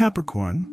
Capricorn,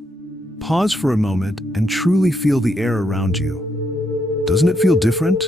pause for a moment and truly feel the air around you. Doesn't it feel different?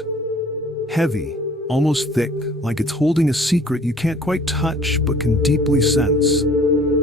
Heavy, almost thick, like it's holding a secret you can't quite touch but can deeply sense.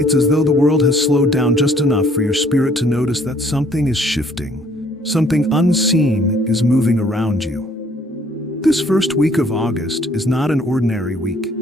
It's as though the world has slowed down just enough for your spirit to notice that something is shifting. Something unseen is moving around you. This first week of August is not an ordinary week.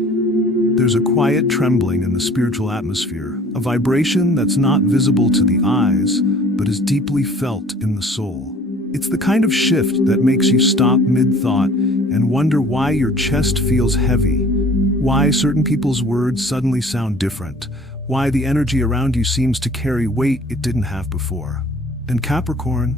There's a quiet trembling in the spiritual atmosphere, a vibration that's not visible to the eyes, but is deeply felt in the soul. It's the kind of shift that makes you stop mid-thought and wonder why your chest feels heavy, why certain people's words suddenly sound different, why the energy around you seems to carry weight it didn't have before. And Capricorn,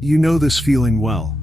you know this feeling well.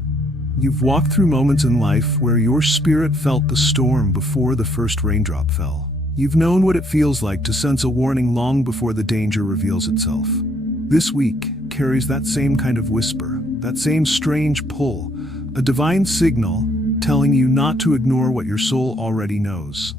You've walked through moments in life where your spirit felt the storm before the first raindrop fell. You've known what it feels like to sense a warning long before the danger reveals itself. This week carries that same kind of whisper, that same strange pull, a divine signal telling you not to ignore what your soul already knows.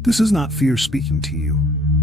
This is not fear speaking to you.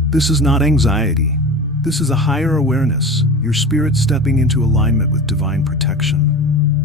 This is not anxiety. This is a higher awareness, your spirit stepping into alignment with divine protection.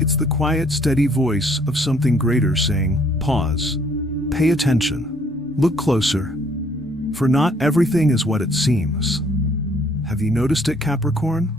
It's the quiet, steady voice of something greater saying, pause, pay attention, look closer, for not everything is what it seems. Have you noticed it, Capricorn?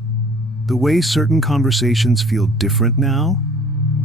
The way certain conversations feel different now?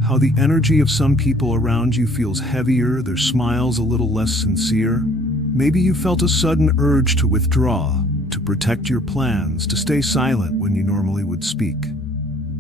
How the energy of some people around you feels heavier, their smiles a little less sincere? Maybe you felt a sudden urge to withdraw, to protect your plans, to stay silent when you normally would speak.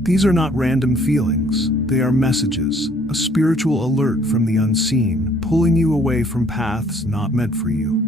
These are not random feelings. They are messages, a spiritual alert from the unseen, pulling you away from paths not meant for you.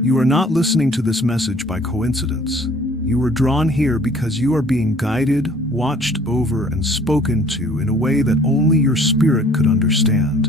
You are not listening to this message by coincidence. You are drawn here because you are being guided, watched over, and spoken to in a way that only your spirit could understand.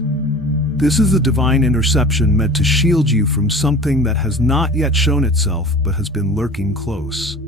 This is a divine interception meant to shield you from something that has not yet shown itself but has been lurking close.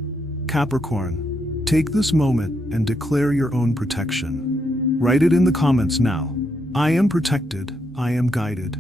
Capricorn, take this moment and declare your own protection. Write it in the comments now. I am protected, I am guided.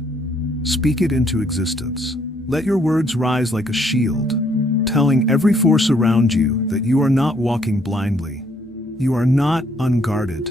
Speak it into existence. Let your words rise like a shield, telling every force around you that you are not walking blindly. You are not unguarded.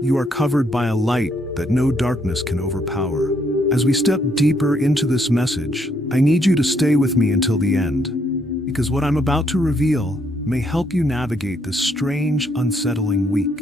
You are covered by a light that no darkness can overpower. As we step deeper into this message, I need you to stay with me until the end, because what I'm about to reveal may help you navigate this strange, unsettling week.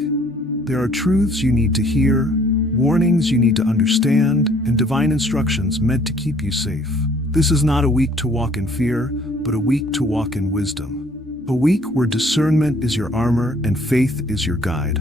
There are truths you need to hear, warnings you need to understand, and divine instructions meant to keep you safe. This is not a week to walk in fear, but a week to walk in wisdom. A week where discernment is your armor and faith is your guide.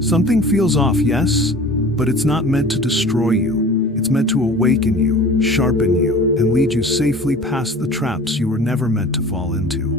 Something feels off, yes, but it's not meant to destroy you. It's meant to awaken you, sharpen you, and lead you safely past the traps you were never meant to fall into.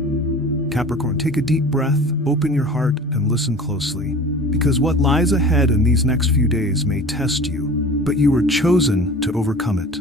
Capricorn, take a deep breath, open your heart, and listen closely. Because what lies ahead in these next few days may test you, but you were chosen to overcome it.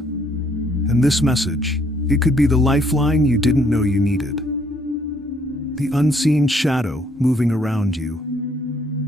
And this message, it could be the lifeline you didn't know you needed. The unseen shadow moving around you.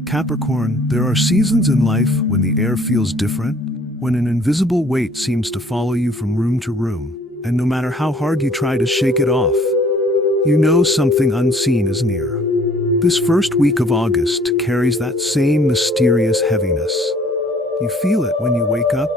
Capricorn, there are seasons in life when the air feels different, when an invisible weight seems to follow you from room to room, and no matter how hard you try to shake it off, you know something unseen is near. This first week of August carries that same mysterious heaviness. You feel it when you wake up,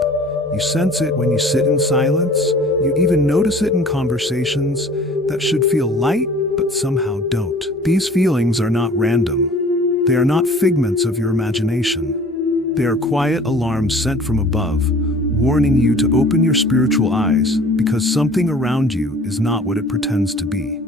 you sense it when you sit in silence, you even notice it in conversations that should feel light but somehow don't. These feelings are not random. They are not figments of your imagination. They are quiet alarms sent from above, warning you to open your spiritual eyes because something around you is not what it pretends to be.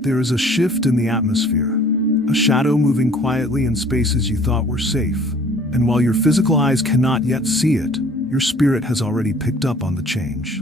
There is a shift in the atmosphere, a shadow moving quietly in spaces you thought were safe. And while your physical eyes cannot yet see it, your spirit has already picked up on the change.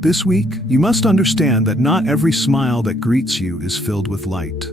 This week, you must understand that not every smile that greets you is filled with light.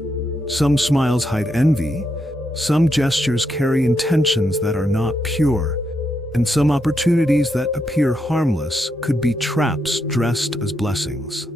Some smiles hide envy, some gestures carry intentions that are not pure, and some opportunities that appear harmless could be traps dressed as blessings.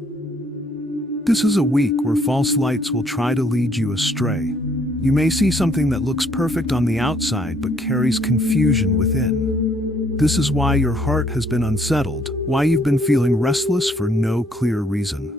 This is a week where false lights will try to lead you astray. You may see something that looks perfect on the outside but carries confusion within. This is why your heart has been unsettled, why you've been feeling restless for no clear reason.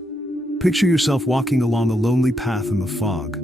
Picture yourself walking along a lonely path in the fog.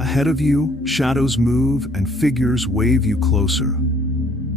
Ahead of you, shadows move and figures wave you closer.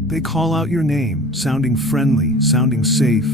They call out your name, sounding friendly, sounding safe,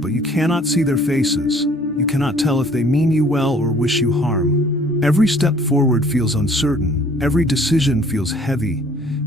but you cannot see their faces. You cannot tell if they mean you well or wish you harm. Every step forward feels uncertain, every decision feels heavy,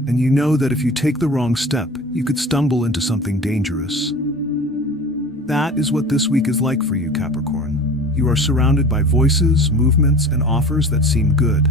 and you know that if you take the wrong step, you could stumble into something dangerous. That is what this week is like for you, Capricorn. You are surrounded by voices, movements, and offers that seem good,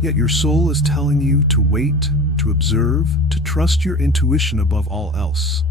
yet your soul is telling you to wait, to observe, to trust your intuition above all else.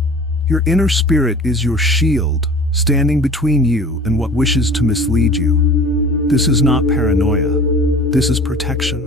Your inner spirit is your shield, standing between you and what wishes to mislead you. This is not paranoia. This is protection.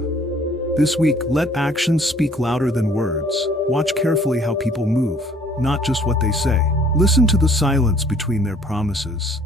This week, let actions speak louder than words. Watch carefully how people move, not just what they say. Listen to the silence between their promises.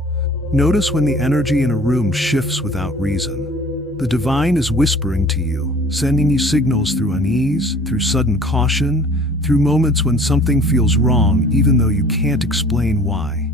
Notice when the energy in a room shifts without reason. The divine is whispering to you, sending you signals through unease, through sudden caution, through moments when something feels wrong even though you can't explain why.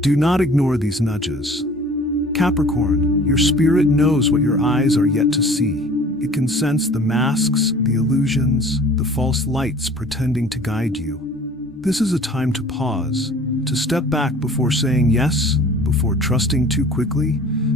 Do not ignore these nudges. Capricorn, your spirit knows what your eyes are yet to see. It can sense the masks, the illusions, the false lights pretending to guide you. This is a time to pause, to step back before saying yes, before trusting too quickly,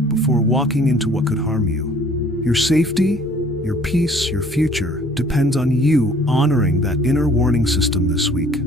before walking into what could harm you. Your safety, your peace, your future depends on you honoring that inner warning system this week.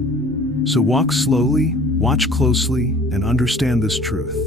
So walk slowly, watch closely, and understand this truth.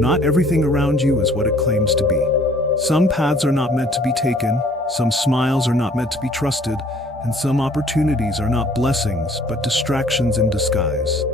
Not everything around you is what it claims to be. Some paths are not meant to be taken, some smiles are not meant to be trusted, and some opportunities are not blessings but distractions in disguise.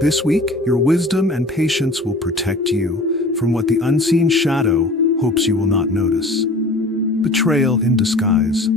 This week, your wisdom and patience will protect you from what the unseen shadow hopes you will not notice. Betrayal in disguise.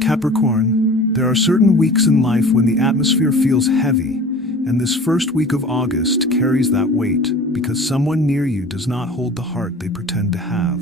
Capricorn, there are certain weeks in life when the atmosphere feels heavy, and this first week of August carries that weight because someone near you does not hold the heart they pretend to have.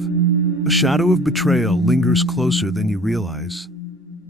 A shadow of betrayal lingers closer than you realize.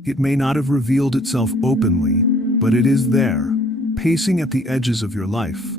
It may not have revealed itself openly, but it is there, pacing at the edges of your life,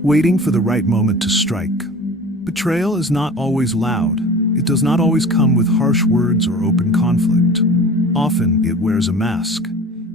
waiting for the right moment to strike. Betrayal is not always loud. It does not always come with harsh words or open conflict. Often it wears a mask.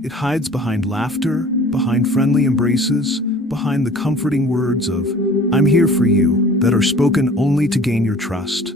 It hides behind laughter, behind friendly embraces, behind the comforting words of, "I'm here for you," that are spoken only to gain your trust.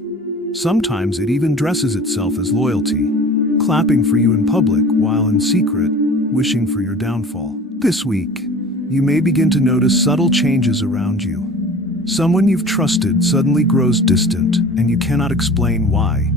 Sometimes it even dresses itself as loyalty, clapping for you in public while in secret, wishing for your downfall. This week, you may begin to notice subtle changes around you. Someone you've trusted suddenly grows distant, and you cannot explain why.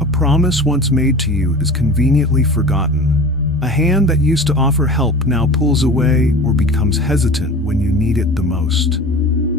A promise once made to you is conveniently forgotten. A hand that used to offer help now pulls away or becomes hesitant when you need it the most.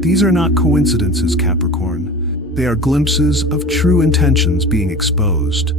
These are not coincidences, Capricorn. They are glimpses of true intentions being exposed.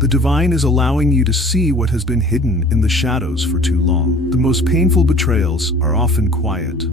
The divine is allowing you to see what has been hidden in the shadows for too long. The most painful betrayals are often quiet.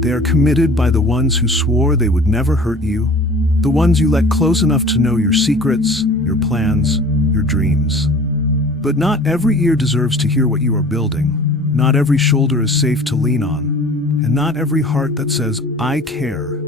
They are committed by the ones who swore they would never hurt you, the ones you let close enough to know your secrets, your plans, your dreams. But not every ear deserves to hear what you are building. Not every shoulder is safe to lean on. And not every heart that says, "I care,"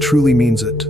truly means it.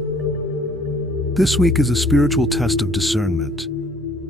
This week is a spiritual test of discernment.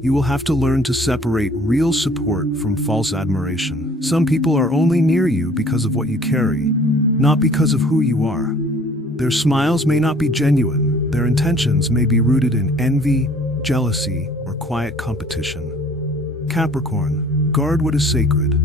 You will have to learn to separate real support from false admiration. Some people are only near you because of what you carry, not because of who you are. Their smiles may not be genuine. Their intentions may be rooted in envy, jealousy, or quiet competition. Capricorn, guard what is sacred.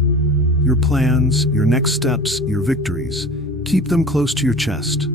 Your plans, your next steps, your victories, keep them close to your chest.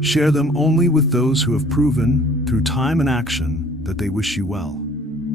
Share them only with those who have proven, through time and action, that they wish you well.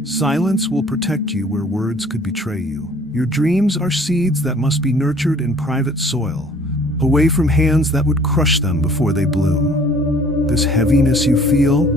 Silence will protect you where words could betray you. Your dreams are seeds that must be nurtured in private soil, away from hands that would crush them before they bloom. This heaviness you feel,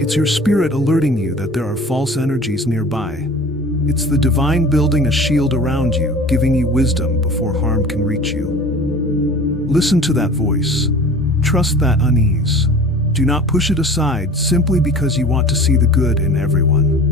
it's your spirit alerting you that there are false energies nearby. It's the divine building a shield around you, giving you wisdom before harm can reach you. Listen to that voice. Trust that unease. Do not push it aside simply because you want to see the good in everyone.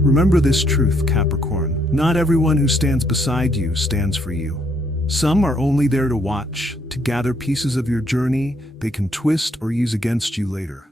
Remember this truth, Capricorn. Not everyone who stands beside you stands for you. Some are only there to watch, to gather pieces of your journey they can twist or use against you later.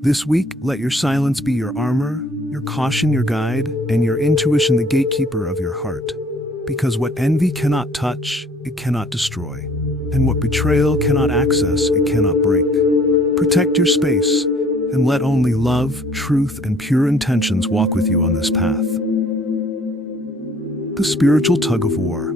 This week, let your silence be your armor, your caution your guide, and your intuition the gatekeeper of your heart. Because what envy cannot touch, it cannot destroy. And what betrayal cannot access, it cannot break. Protect your space, and let only love, truth, and pure intentions walk with you on this path. The spiritual tug-of-war.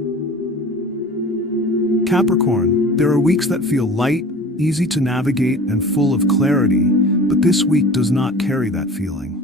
Capricorn, there are weeks that feel light, easy to navigate, and full of clarity, but this week does not carry that feeling.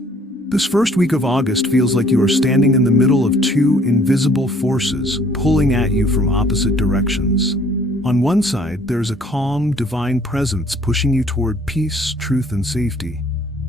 This first week of August feels like you are standing in the middle of two invisible forces pulling at you from opposite directions. On one side, there's a calm, divine presence pushing you toward peace, truth, and safety.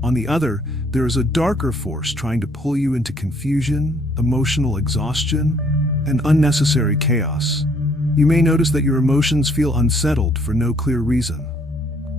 On the other, there is a darker force trying to pull you into confusion, emotional exhaustion, and unnecessary chaos. You may notice that your emotions feel unsettled for no clear reason.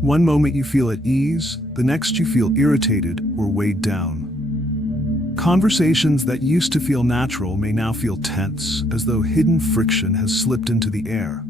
One moment you feel at ease, the next you feel irritated or weighed down. Conversations that used to feel natural may now feel tense, as though hidden friction has slipped into the air.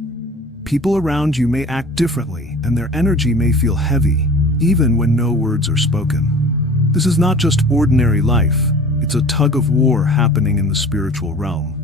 People around you may act differently, and their energy may feel heavy, even when no words are spoken. This is not just ordinary life, it's a tug-of-war happening in the spiritual realm.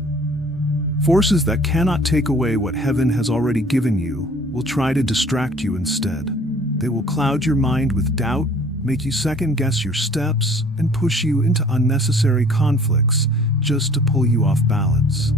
Forces that cannot take away what heaven has already given you will try to distract you instead. They will cloud your mind with doubt, make you second-guess your steps, and push you into unnecessary conflicts just to pull you off balance.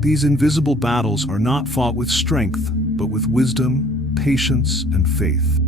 These invisible battles are not fought with strength, but with wisdom, patience, and faith.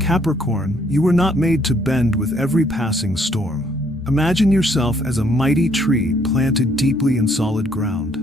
Capricorn, you were not made to bend with every passing storm. Imagine yourself as a mighty tree planted deeply in solid ground.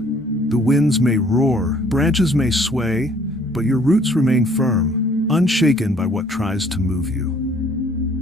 The winds may roar, branches may sway, but your roots remain firm, unshaken by what tries to move you.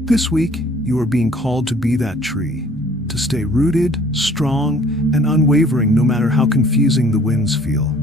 This week, you are being called to be that tree, to stay rooted, strong, and unwavering no matter how confusing the winds feel.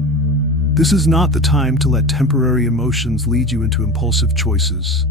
This is not the time to let temporary emotions lead you into impulsive choices.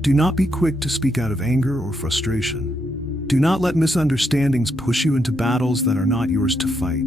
Do not be quick to speak out of anger or frustration. Do not let misunderstandings push you into battles that are not yours to fight.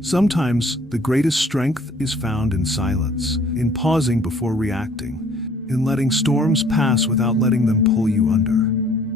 Sometimes, the greatest strength is found in silence, in pausing before reacting, in letting storms pass without letting them pull you under.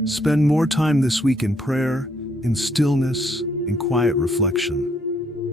Spend more time this week in prayer, in stillness, in quiet reflection.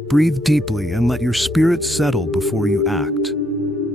Breathe deeply and let your spirit settle before you act.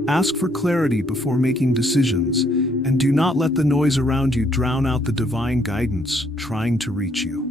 Ask for clarity before making decisions, and do not let the noise around you drown out the divine guidance trying to reach you.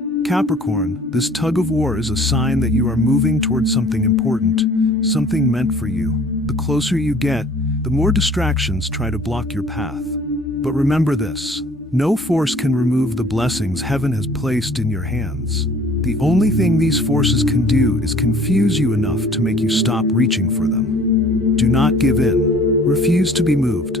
Capricorn, this tug-of-war is a sign that you are moving towards something important, something meant for you. The closer you get, the more distractions try to block your path. But remember this, no force can remove the blessings heaven has placed in your hands. The only thing these forces can do is confuse you enough to make you stop reaching for them. Do not give in. Refuse to be moved.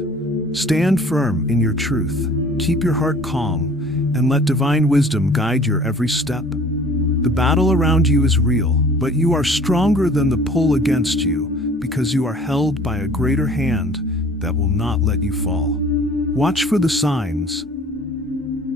Stand firm in your truth. Keep your heart calm, and let divine wisdom guide your every step. The battle around you is real, but you are stronger than the pull against you because you are held by a greater hand that will not let you fall. Watch for the signs.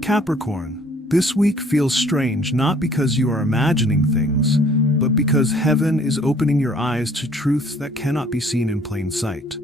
Capricorn, this week feels strange not because you are imagining things, but because heaven is opening your eyes to truths that cannot be seen in plain sight.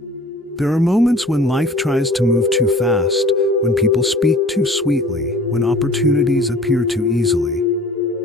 There are moments when life tries to move too fast, when people speak too sweetly, when opportunities appear too easily.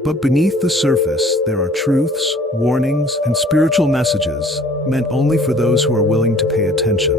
But beneath the surface, there are truths, warnings, and spiritual messages meant only for those who are willing to pay attention.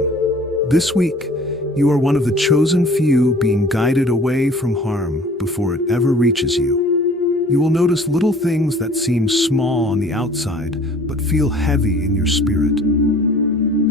This week, you are one of the chosen few being guided away from harm before it ever reaches you. You will notice little things that seem small on the outside, but feel heavy in your spirit.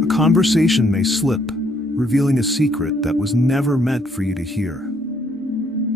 A conversation may slip, revealing a secret that was never meant for you to hear.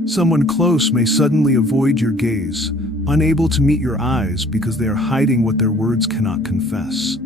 Someone close may suddenly avoid your gaze, unable to meet your eyes because they are hiding what their words cannot confess.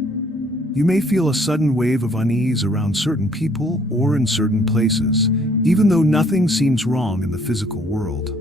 You may feel a sudden wave of unease around certain people or in certain places, even though nothing seems wrong in the physical world.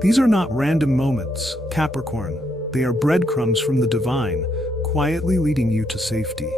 These are not random moments, Capricorn. They are breadcrumbs from the divine, quietly leading you to safety.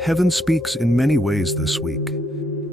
Heaven speaks in many ways this week.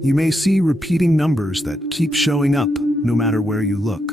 You may see repeating numbers that keep showing up no matter where you look.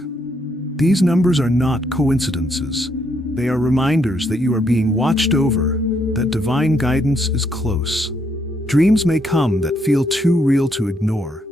These numbers are not coincidences. They are reminders that you are being watched over, that divine guidance is close. Dreams may come that feel too real to ignore,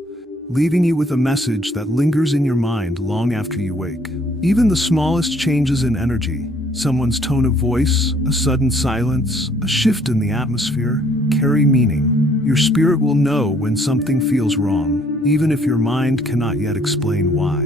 leaving you with a message that lingers in your mind long after you wake. Even the smallest changes in energy, someone's tone of voice, a sudden silence, a shift in the atmosphere, carry meaning. Your spirit will know when something feels wrong, even if your mind cannot yet explain why.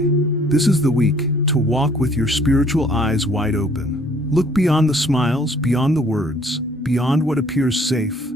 This is the week to walk with your spiritual eyes wide open. Look beyond the smiles, beyond the words, beyond what appears safe.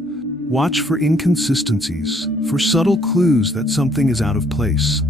Watch for inconsistencies, for subtle clues that something is out of place.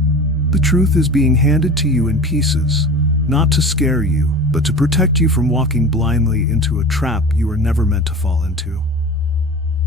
The truth is being handed to you in pieces, not to scare you, but to protect you from walking blindly into a trap you were never meant to fall into.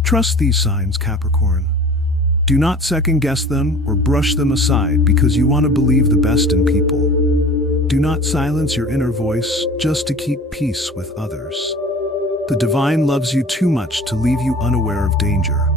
Trust these signs, Capricorn. Do not second-guess them or brush them aside because you want to believe the best in people. Do not silence your inner voice just to keep peace with others. The divine loves you too much to leave you unaware of danger.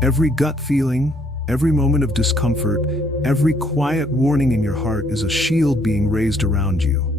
Every gut feeling, every moment of discomfort, every quiet warning in your heart is a shield being raised around you.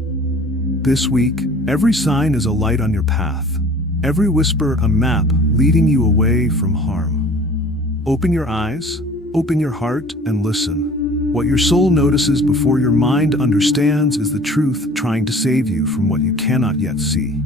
This week, every sign is a light on your path. Every whisper a map leading you away from harm. Open your eyes, open your heart, and listen. What your soul notices before your mind understands is the truth trying to save you from what you cannot yet see.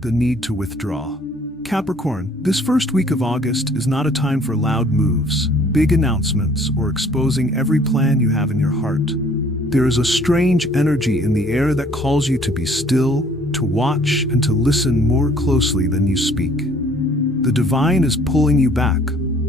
The need to withdraw. Capricorn, this first week of August is not a time for loud moves, big announcements, or exposing every plan you have in your heart. There is a strange energy in the air that calls you to be still, to watch, and to listen more closely than you speak. The divine is pulling you back,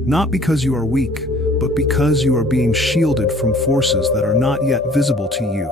not because you are weak, but because you are being shielded from forces that are not yet visible to you.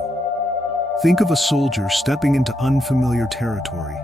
Think of a soldier stepping into unfamiliar territory.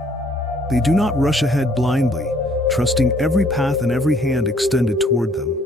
They do not rush ahead blindly, trusting every path and every hand extended toward them.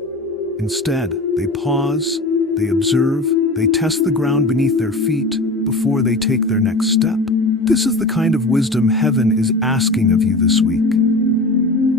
Instead, they pause, they observe, they test the ground beneath their feet before they take their next step. This is the kind of wisdom heaven is asking of you this week.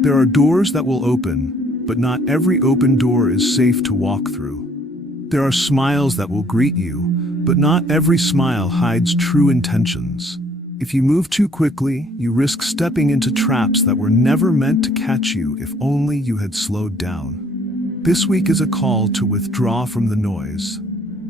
There are doors that will open, but not every open door is safe to walk through. There are smiles that will greet you, but not every smile hides true intentions. If you move too quickly, you risk stepping into traps that were never meant to catch you if only you had slowed down. This week is a call to withdraw from the noise.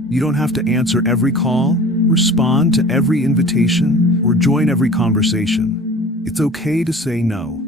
You don't have to answer every call, respond to every invitation, or join every conversation. It's okay to say no.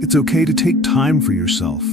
It's okay to take time for yourself.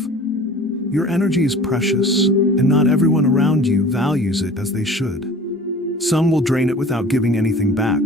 Your energy is precious, and not everyone around you values it as they should. Some will drain it without giving anything back.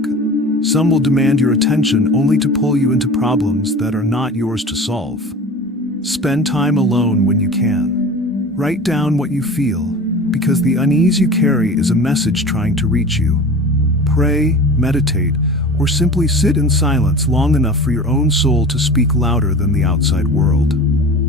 Some will demand your attention only to pull you into problems that are not yours to solve. Spend time alone when you can. Write down what you feel, because the unease you carry is a message trying to reach you. Pray, meditate, or simply sit in silence long enough for your own soul to speak louder than the outside world.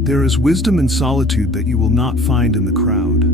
There is wisdom in solitude that you will not find in the crowd.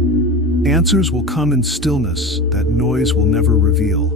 Answers will come in stillness that noise will never reveal.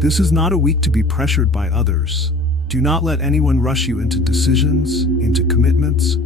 This is not a week to be pressured by others. Do not let anyone rush you into decisions, into commitments,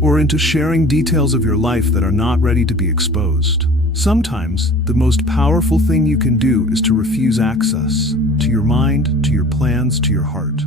or into sharing details of your life that are not ready to be exposed. Sometimes, the most powerful thing you can do is to refuse access to your mind, to your plans, to your heart.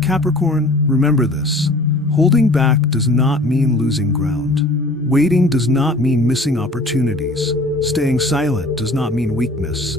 Capricorn, remember this. Holding back does not mean losing ground. Waiting does not mean missing opportunities. Staying silent does not mean weakness.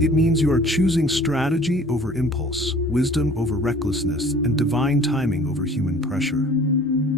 It means you are choosing strategy over impulse, wisdom over recklessness, and divine timing over human pressure.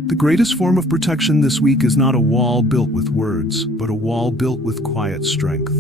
The greatest form of protection this week is not a wall built with words, but a wall built with quiet strength.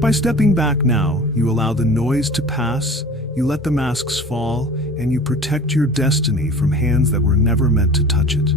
By stepping back now, you allow the noise to pass, you let the masks fall, and you protect your destiny from hands that were never meant to touch it.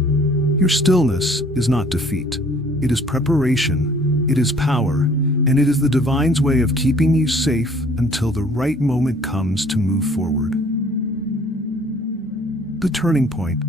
Your stillness is not defeat. It is preparation, it is power, and it is the divine's way of keeping you safe until the right moment comes to move forward. The turning point.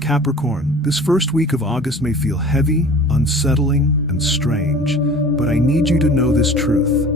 Capricorn, this first week of August may feel heavy, unsettling, and strange, but I need you to know this truth.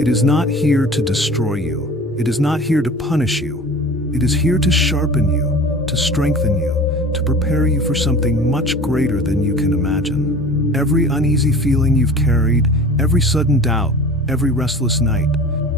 It is not here to destroy you. It is not here to punish you. It is here to sharpen you, to strengthen you, to prepare you for something much greater than you can imagine. Every uneasy feeling you've carried, every sudden doubt, every restless night,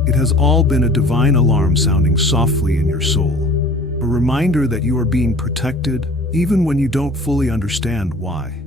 it has all been a divine alarm sounding softly in your soul. A reminder that you are being protected, even when you don't fully understand why.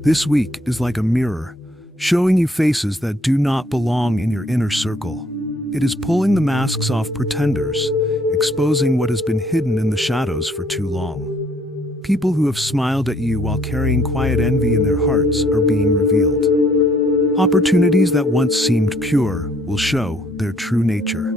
This week is like a mirror. showing you faces that do not belong in your inner circle. It is pulling the masks off pretenders, exposing what has been hidden in the shadows for too long. People who have smiled at you while carrying quiet envy in their hearts are being revealed. Opportunities that once seemed pure will show their true nature.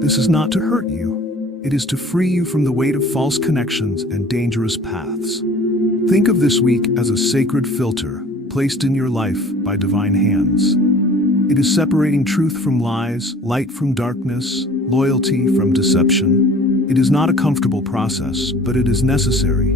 This is not to hurt you. It is to free you from the weight of false connections and dangerous paths. Think of this week as a sacred filter placed in your life by divine hands. It is separating truth from lies, light from darkness, loyalty from deception. It is not a comfortable process, but it is necessary.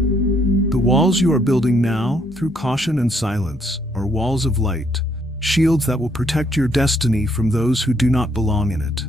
The walls you are building now, through caution and silence, are walls of light, shields that will protect your destiny from those who do not belong in it.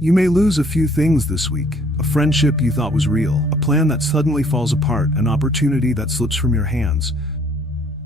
You may lose a few things this week: a friendship you thought was real, a plan that suddenly falls apart, an opportunity that slips from your hands.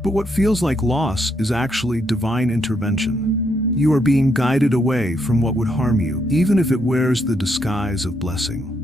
But what feels like loss is actually divine intervention. You are being guided away from what would harm you, even if it wears the disguise of blessing.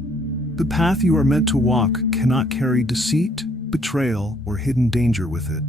The path you are meant to walk cannot carry deceit, betrayal, or hidden danger with it.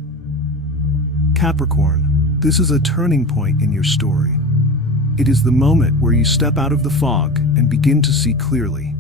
Capricorn, this is a turning point in your story. It is the moment where you step out of the fog and begin to see clearly.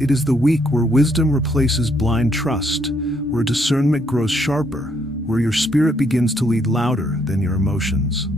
It is the week where wisdom replaces blind trust, where discernment grows sharper, where your spirit begins to lead louder than your emotions.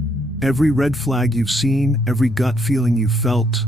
Every red flag you've seen, every gut feeling you've felt,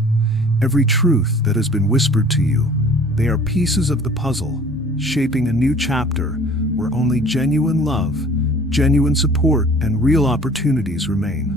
every truth that has been whispered to you, they are pieces of the puzzle, shaping a new chapter where only genuine love, genuine support, and real opportunities remain.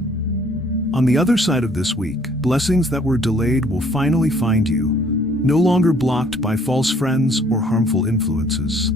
On the other side of this week, blessings that were delayed will finally find you, no longer blocked by false friends or harmful influences.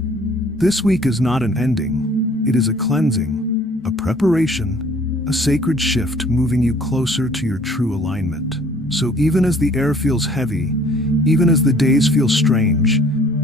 This week is not an ending, it is a cleansing, a preparation, a sacred shift moving you closer to your true alignment. So even as the air feels heavy, even as the days feel strange,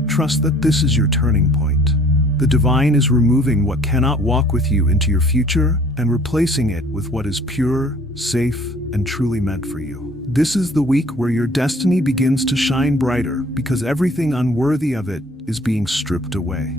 trust that this is your turning point. The divine is removing what cannot walk with you into your future and replacing it with what is pure, safe, and truly meant for you. This is the week where your destiny begins to shine brighter because everything unworthy of it is being stripped away.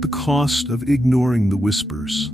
The cost of ignoring the whispers.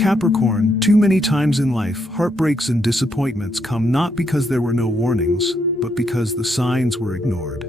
Capricorn, too many times in life, heartbreaks and disappointments come not because there were no warnings, but because the signs were ignored.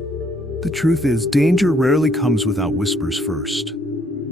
The truth is, danger rarely comes without whispers first.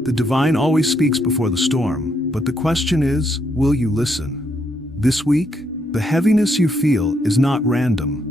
The divine always speaks before the storm, but the question is, will you listen? This week, the heaviness you feel is not random.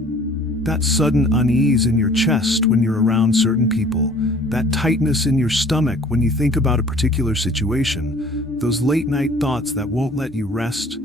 That sudden unease in your chest when you're around certain people, that tightness in your stomach when you think about a particular situation, those late-night thoughts that won't let you rest,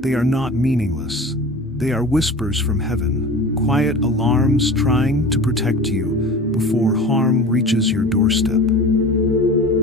they are not meaningless. They are whispers from heaven, quiet alarms trying to protect you before harm reaches your doorstep.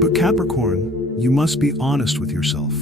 But Capricorn, you must be honest with yourself.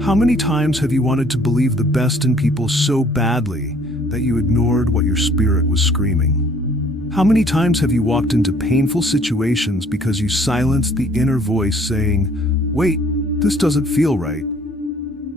How many times have you wanted to believe the best in people so badly that you ignored what your spirit was screaming? How many times have you walked into painful situations because you silenced the inner voice saying, "Wait, this doesn't feel right"?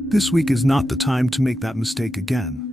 This week is not the time to make that mistake again.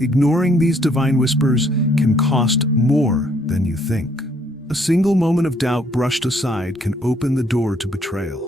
Ignoring these divine whispers can cost more than you think. A single moment of doubt brushed aside can open the door to betrayal.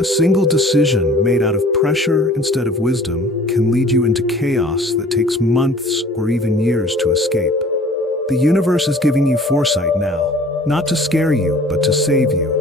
A single decision made out of pressure instead of wisdom can lead you into chaos that takes months or even years to escape. The universe is giving you foresight now, not to scare you, but to save you.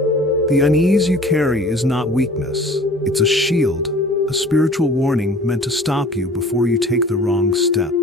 The unease you carry is not weakness, it's a shield, a spiritual warning meant to stop you before you take the wrong step.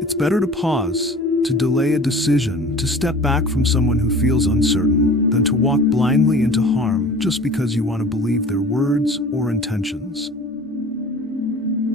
It's better to pause, to delay a decision, to step back from someone who feels uncertain, than to walk blindly into harm just because you want to believe their words or intentions.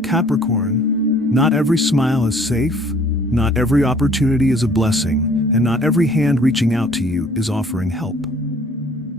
Capricorn, not every smile is safe, not every opportunity is a blessing, and not every hand reaching out to you is offering help.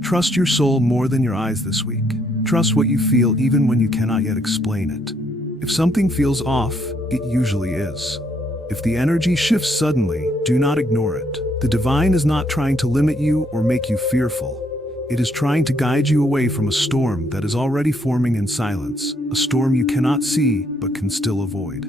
Trust your soul more than your eyes this week. Trust what you feel even when you cannot yet explain it. If something feels off, it usually is. If the energy shifts suddenly, do not ignore it. The divine is not trying to limit you or make you fearful. It is trying to guide you away from a storm that is already forming in silence, a storm you cannot see but can still avoid.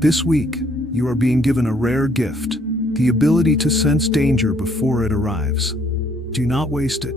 This week, you are being given a rare gift, the ability to sense danger before it arrives. Do not waste it.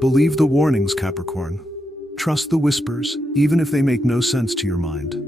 Believe the warnings, Capricorn. Trust the whispers, even if they make no sense to your mind.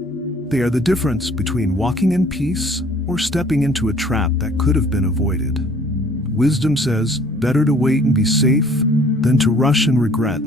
They are the difference between walking in peace or stepping into a trap that could have been avoided. Wisdom says, better to wait and be safe than to rush and regret.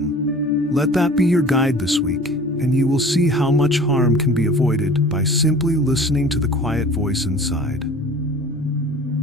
Let that be your guide this week, and you will see how much harm can be avoided by simply listening to the quiet voice inside.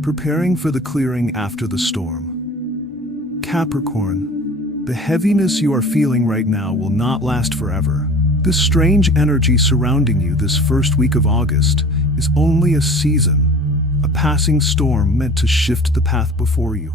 Preparing for the clearing after the storm. Capricorn, the heaviness you are feeling right now will not last forever. This strange energy surrounding you this first week of August is only a season, a passing storm meant to shift the path before you.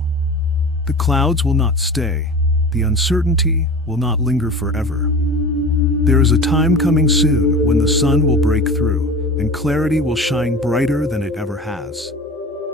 The clouds will not stay. The uncertainty will not linger forever. There is a time coming soon when the sun will break through and clarity will shine brighter than it ever has.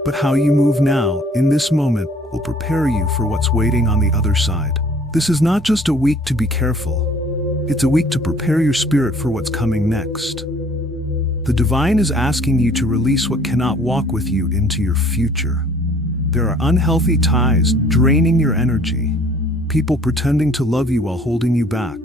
But how you move now, in this moment, will prepare you for what's waiting on the other side. This is not just a week to be careful. It's a week to prepare your spirit for what's coming next. The divine is asking you to release what cannot walk with you into your future. There are unhealthy ties draining your energy. People pretending to love you while holding you back.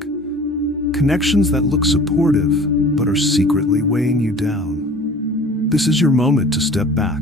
Connections that look supportive, but are secretly weighing you down. This is your moment to step back,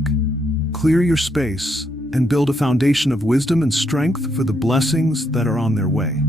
clear your space, and build a foundation of wisdom and strength for the blessings that are on their way.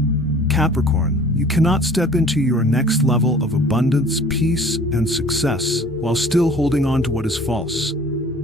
Capricorn, you cannot step into your next level of abundance, peace, and success while still holding on to what is false.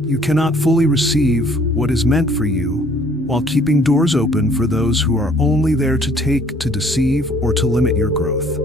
You cannot fully receive what is meant for you while keeping doors open for those who are only there to take, to deceive, or to limit your growth.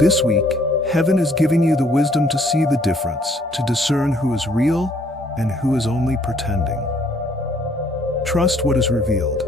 This week, heaven is giving you the wisdom to see the difference, to discern who is real and who is only pretending. Trust what is revealed.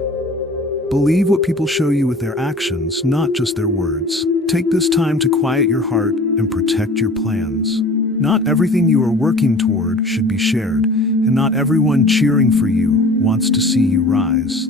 Believe what people show you with their actions, not just their words. Take this time to quiet your heart and protect your plans. Not everything you are working toward should be shared, and not everyone cheering for you wants to see you rise.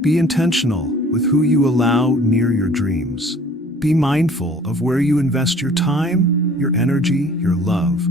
Be intentional with who you allow near your dreams. Be mindful of where you invest your time, your energy, your love.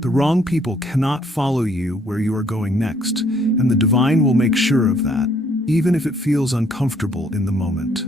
The wrong people cannot follow you where you are going next, and the divine will make sure of that, even if it feels uncomfortable in the moment.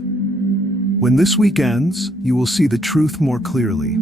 When this week ends, you will see the truth more clearly.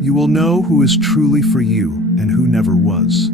You will know who is truly for you and who never was.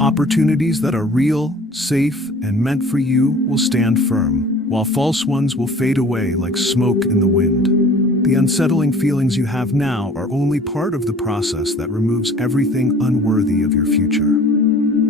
Opportunities that are real, safe, and meant for you will stand firm, while false ones will fade away like smoke in the wind. The unsettling feelings you have now are only part of the process that removes everything unworthy of your future.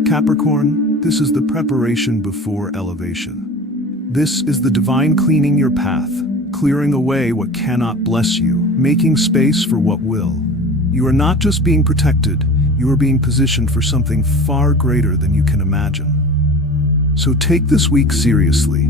Capricorn, this is the preparation before elevation. This is the divine cleaning your path, clearing away what cannot bless you, making space for what will. You are not just being protected, you are being positioned for something far greater than you can imagine. So take this week seriously.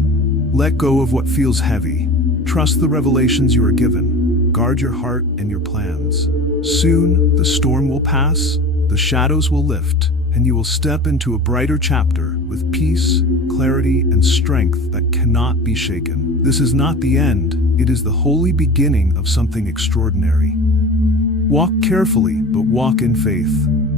Let go of what feels heavy. Trust the revelations you are given. Guard your heart and your plans. Soon, the storm will pass, the shadows will lift, and you will step into a brighter chapter with peace, clarity, and strength that cannot be shaken. This is not the end, it is the holy beginning of something extraordinary. Walk carefully, but walk in faith.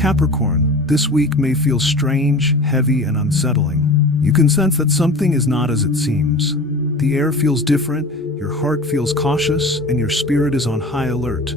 Capricorn, this week may feel strange, heavy, and unsettling. You can sense that something is not as it seems. The air feels different, your heart feels cautious, and your spirit is on high alert.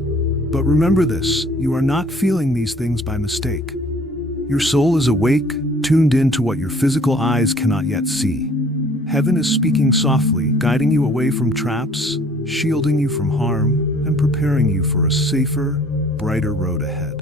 But remember this, you are not feeling these things by mistake. Your soul is awake, tuned in to what your physical eyes cannot yet see. Heaven is speaking softly, guiding you away from traps, shielding you from harm, and preparing you for a safer, brighter road ahead.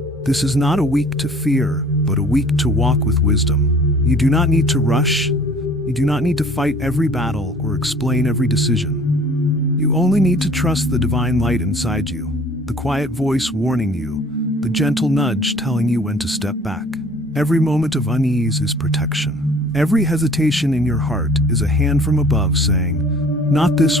This is not a week to fear, but a week to walk with wisdom. You do not need to rush. You do not need to fight every battle or explain every decision. You only need to trust the divine light inside you, the quiet voice warning you, the gentle nudge telling you when to step back. Every moment of unease is protection. Every hesitation in your heart is a hand from above saying, "Not this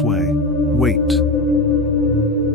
way, wait."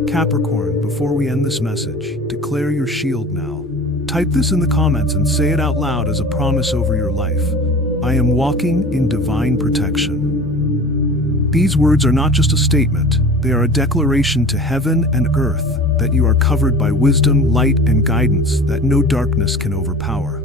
Capricorn, before we end this message, declare your shield now. Type this in the comments and say it out loud as a promise over your life. I am walking in divine protection. These words are not just a statement, they are a declaration to heaven and earth that you are covered by wisdom, light, and guidance that no darkness can overpower.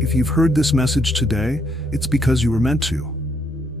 If you've heard this message today, it's because you were meant to.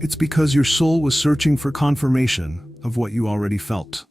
It's because your soul was searching for confirmation, of what you already felt.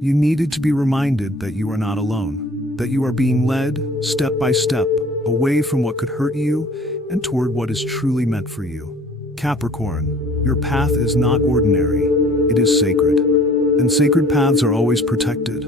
You needed to be reminded that you are not alone, that you are being led, step by step, away from what could hurt you and toward what is truly meant for you. Capricorn, your path is not ordinary, it is sacred. And sacred paths are always protected.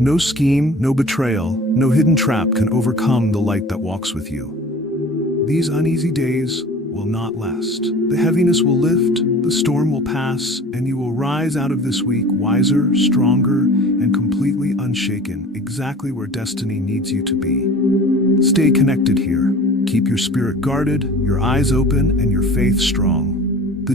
No scheme, no betrayal, no hidden trap can overcome the light that walks with you. These uneasy days will not last. The heaviness will lift, the storm will pass, and you will rise out of this week wiser, stronger, and completely unshaken, exactly where destiny needs you to be. Stay connected here. Keep your spirit guarded, your eyes open, and your faith strong. The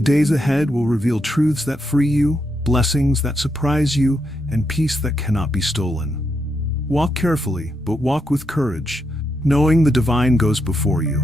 days ahead will reveal truths that free you, blessings that surprise you, and peace that cannot be stolen. Walk carefully, but walk with courage, knowing the divine goes before you.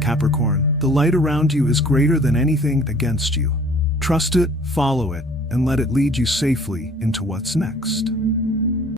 Capricorn, the light around you is greater than anything against you. Trust it, follow it, and let it lead you safely into what's next.